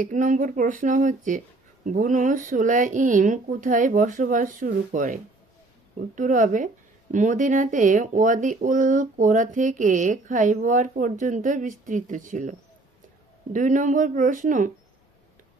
এক নম্বর প্রশ্ন হচ্ছে বনু সুলাইম কোথায় বসবাস শুরু করে? উত্তর হবে মদিনাতে। ওয়াদি উল কোরা থেকে খাইবার পর্যন্ত বিস্তৃত ছিল। 2 নম্বর প্রশ্ন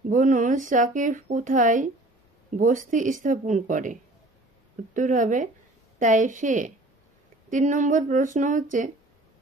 বনু সাকিফ কোথায় বসতি স্থাপন করে? উত্তর হবে তাইফে। 3 নম্বর প্রশ্ন হচ্ছে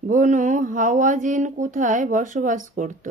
বনু হাওয়াজিন কোথায় বসবাস করত?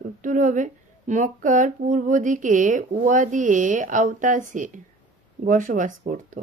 উত্তর হবে মক্কার পূর্ব দিকে ওয়াদিয়ে আওতাসে বসবাস করত।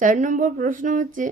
4 নম্বর প্রশ্ন হচ্ছে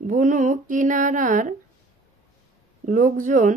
বনু কিনানার লোকজন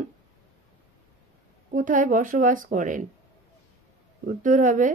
কোথায় বসবাস করেন? উত্তর হবে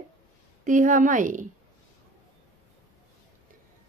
তিহামাই।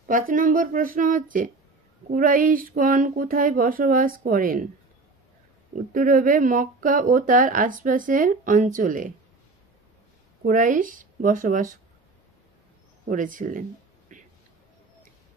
5 নম্বর প্রশ্ন হচ্ছে কুরাইশগণ কোথায় বসবাস করেন? উত্তর হবে মক্কা ও তার আশপাশের অঞ্চলে কুরাইশ বসবাস করেছিলেন।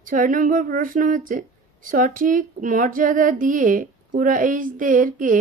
6 নম্বর প্রশ্ন হচ্ছে সঠিক মর্যাদা দিয়ে কুরাইশদেরকে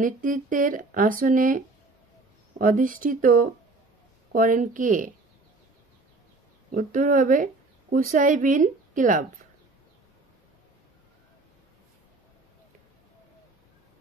নেতৃত্বের আসনে অধিষ্ঠিত করেন কে? উত্তর হবে কুসাই বিন কিলাব।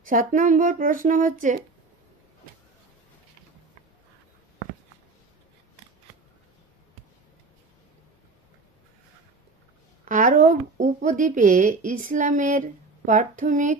7 নম্বর প্রশ্ন হচ্ছে আরব উপদ্বীপে ইসলামের প্রাথমিক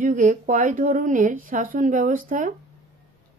যুগে কয় ধরনের শাসন ব্যবস্থা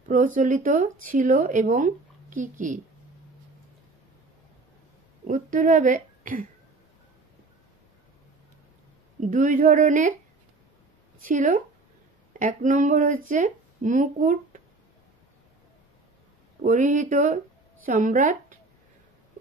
প্রচলিত ছিল এবং কি কি? উত্তর হবে 2 ধরনের ছিল। 1 নম্বর হচ্ছে মুকুট পরিহিত সম্রাট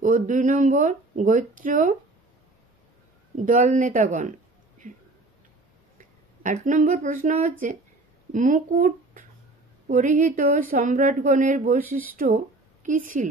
ও 2 নম্বর গোত্র দল নেতাগণ। 8 নম্বর প্রশ্ন হচ্ছে মুকুট পরিহিত সম্রাটগণের বৈশিষ্ট্য কি ছিল?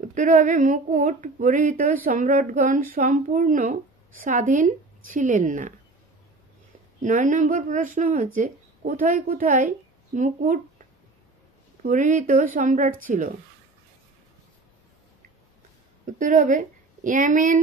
উত্তর হবে মুকুট পরিহিত সম্রাটগণ সম্পূর্ণ স্বাধীন ছিলেন না। 9 নম্বর প্রশ্ন হচ্ছে কোথায় কোথায় মুকুট পরিহিত সম্রাট ছিল? উত্তর হবে ইয়েমেন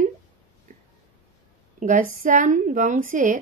গাসসান বংশের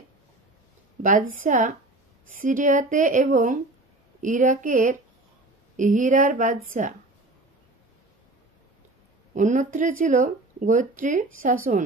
বাদশাহ, সিরিয়াতে এবং ইরাকের হিরার বাদশাহ। অন্যত্র ছিল গোত্রীয় শাসন।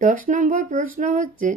10 নম্বর প্রশ্ন হচ্ছে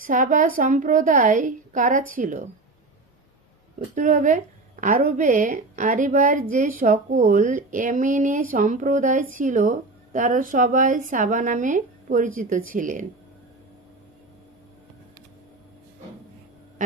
সাবা সম্প্রদায় কারা ছিল? উত্তর হবে আরবে আরিবার যে সকল ইয়েমেনি সম্প্রদায় ছিল তারা সবাই সাবা নামে পরিচিত ছিলেন।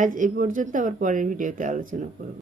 আজ এই পর্যন্ত, আবার পরের ভিডিওতে আলোচনা করব।